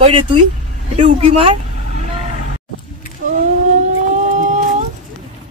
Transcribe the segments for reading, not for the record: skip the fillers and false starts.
কই রে তুই? এটা উকি মার। ও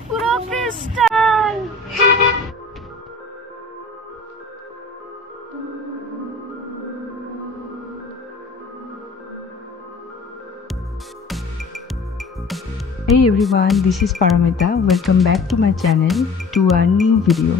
পুরো crystal. Hey everyone, this is Paramita. Welcome back to my channel to a new video.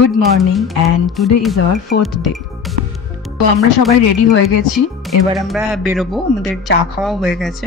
Good morning and today is our 4th day. তো আমরা সবাই রেডি হয়ে গেছি, এবার আমরা বেরোবো, আমাদের চা খাওয়া হয়ে গেছে।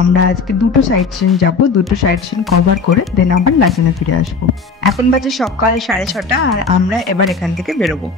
আমরা আজকে দুটো সাইট সিন যাবো, দুটো সাইট সিন কভার করে দেন আবার লাচেনে ফিরে আসবো। এখন বাজে সকাল 6:30 আর আমরা এবার এখান থেকে বেরোবো।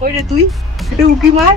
কই রে তুই? এটা উকি মার।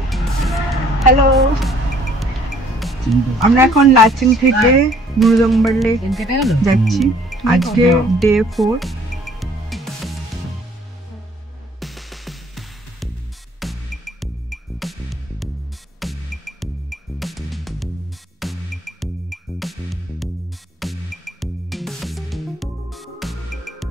হ্যালো, আমরা এখন লাচেন থেকে গুরুদম্বার লেক যাচ্ছি। আজকে ডে 4।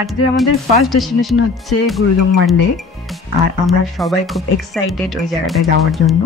আজকে আমাদের ফার্স্ট ডেস্টিনেশন হচ্ছে গুরুদম্বার লেক, আর আমরা সবাই খুব এক্সাইটেড ওই জায়গাটায় যাওয়ার জন্য।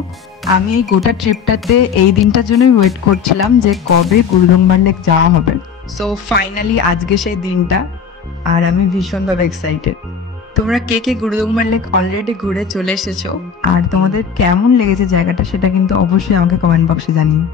আমি এই গোটা ট্রিপটাতে এই দিনটার জন্যই ওয়েট করছিলাম যে কবে গুরুদম্বার লেক যাওয়া হবে। সো ফাইনালি আজকে সেই দিনটা, আর আমি ভীষণভাবে এক্সাইটেড। তোমরা কে কে গুরুদম্বার লেক অলরেডি ঘুরে চলে এসেছো আর তোমাদের কেমন লেগেছে জায়গাটা সেটা কিন্তু অবশ্যই আমাকে কমেন্ট বক্সে জানিও।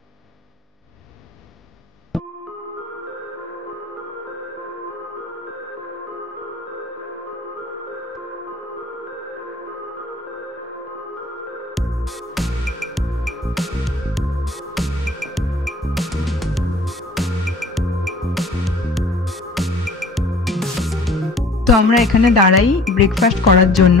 তো আমরা এখানে দাঁড়াই ব্রেকফাস্ট করার জন্য,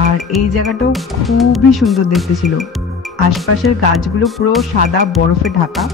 আর এই জায়গাটাও খুবই সুন্দর দেখতে ছিল। আশপাশের গাছগুলো পুরো সাদা বরফে ঢাকা।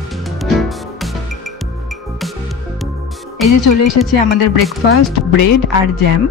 এই যে চলে এসেছে আমাদের ব্রেকফাস্ট, ব্রেড আর জ্যাম।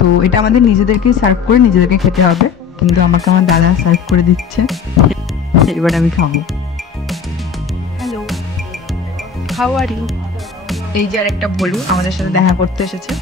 তো এটা আমাদের নিজেদেরকে সার্ভ করে নিজেদেরকে খেতে হবে, কিন্তু আমাকে আমার দাদা সার্ভ করে দিচ্ছে, এবার আমি খাবো। Hello, how are you? এই যে আর একটা বলু আমাদের সাথে দেখা করতে এসেছে।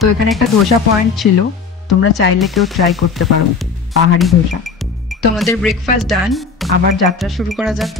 তো এখানে একটা ধোসা পয়েন্ট ছিল, তোমরা চাইলে কেউ ট্রাই করতে পারো, পাহাড়ি ধোসা। তো আমাদের ব্রেকফাস্ট ডান, আবার যাত্রা শুরু করা যাক।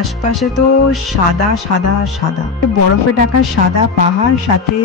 আশপাশে তো সাদা সাদা সাদা বরফে ঢাকা সাদা পাহাড়, সাথে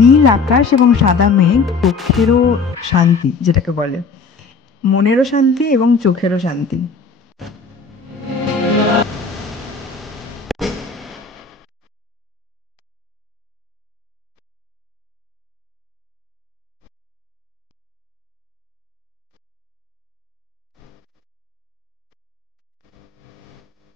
নীল আকাশ এবং সাদা মেঘ। চোখেরও শান্তি, যেটাকে বলে মনেরও শান্তি এবং চোখেরও শান্তি।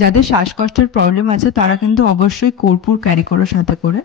যাদের শ্বাসকষ্টের প্রবলেম আছে তারা কিন্তু অবশ্যই কর্পূর ক্যারি করো সাথে করে,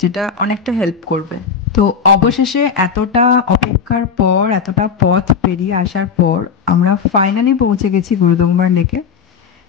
যেটা অনেকটা হেল্প করবে। তো অবশেষে এতটা অপেক্ষার পর, এতটা পথ পেরিয়ে আসার পর আমরা ফাইনালি পৌঁছে গেছি গুরুদংবার লেকে,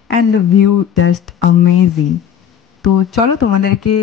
and the view just amazing. তো চলো তোমাদেরকে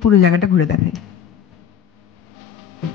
পুরো জায়গাটা ঘুরে দেখাই।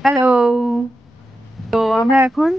হ্যালো, তো আমরা এখন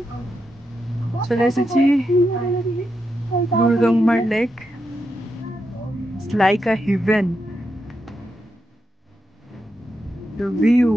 চলে এসেছি গুরুদংবার lake. It's like a heaven. The view.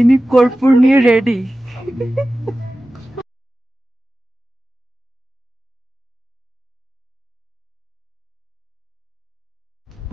ইনি কর্পূর নিয়ে রেডি।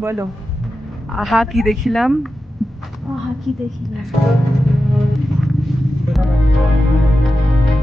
বলো, আহা কি দেখিলাম।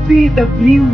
See the view.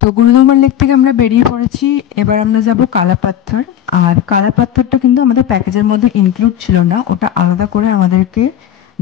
তো গুরুদংবার লেক থেকে আমরা বেরিয়ে পড়েছি। এবার আমরা যাব কালাপাথর। আর কালাপাথরটা কিন্তু আমাদের প্যাকেজের মধ্যে ইনক্লুড ছিল না, ওটা আলাদা করে আমাদেরকে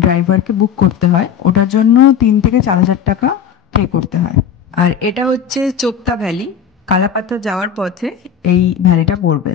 ড্রাইভারকে বুক করতে হয়। ওটার জন্য 3 থেকে 4 হাজার টাকা পে করতে হয়। আর এটা হচ্ছে চোপতা ভ্যালি। কালাপাথর যাওয়ার পথে এই ভ্যালিটা পড়বে।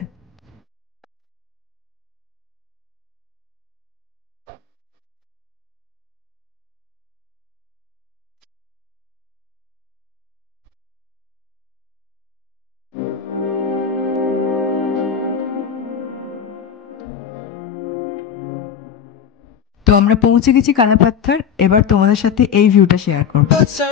তো আমরা পৌঁছে গেছি কালাপাথর। এবার তোমাদের সাথে এই ভিউটা শেয়ার করবো।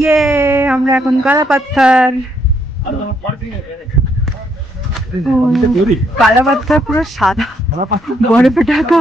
ইয়ে, আমরা এখন কালাপাথর। কালাপাথর পুরো সাদা, বরফে ঢাকা।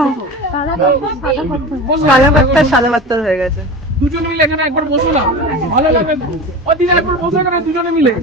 কালাপাথর সাদা পাথর হয়ে গেছে। দুজনে মিলে এখানে একবার বসলাম, ভালো লাগবে তো। ও দিদা একবার বসো এখানে দুজনে মিলে।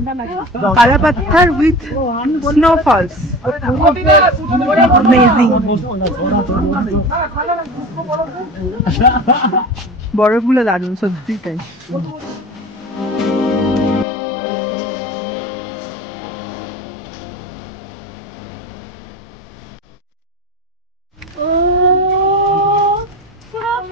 Kala Patthar with snowfalls, amazing. বরফগুলো দারুণ, সত্যি তাই।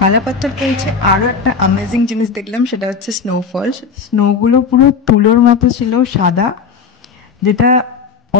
কালাপাথর পেয়েছে আরো একটা অ্যামেজিং জিনিস দেখলাম, সেটা হচ্ছে স্নোফলস। স্নোগুলো পুরো তুলোর মতো ছিল, সাদা, যেটা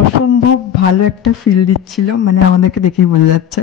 অসম্ভব ভালো একটা ফিল দিচ্ছিল, মানে আমাদেরকে দেখেই বোঝা যাচ্ছে।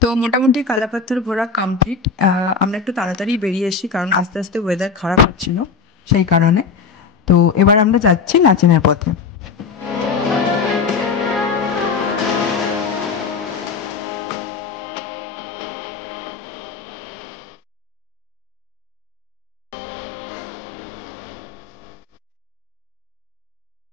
তো মোটামুটি কালাপাথর ঘোরা কমপ্লিট। আমরা একটু তাড়াতাড়ি বেরিয়ে এসেছি কারণ আস্তে আস্তে ওয়েদার খারাপ হচ্ছিল, সেই কারণে। তো এবার আমরা যাচ্ছি নাচনের পথে।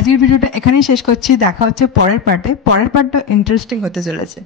আজকের ভিডিওটা এখানেই শেষ করছি। দেখা হচ্ছে পরের পার্টে। পরের পার্টটা ইন্টারেস্টিং হতে চলেছে।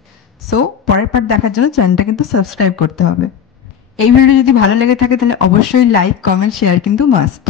সো পরের পার্ট দেখার জন্য চ্যানেলটা কিন্তু সাবস্ক্রাইব করতে হবে। এই ভিডিও যদি ভালো লেগে থাকে তাহলে অবশ্যই লাইক, কমেন্ট, শেয়ার কিন্তু মাস্ট।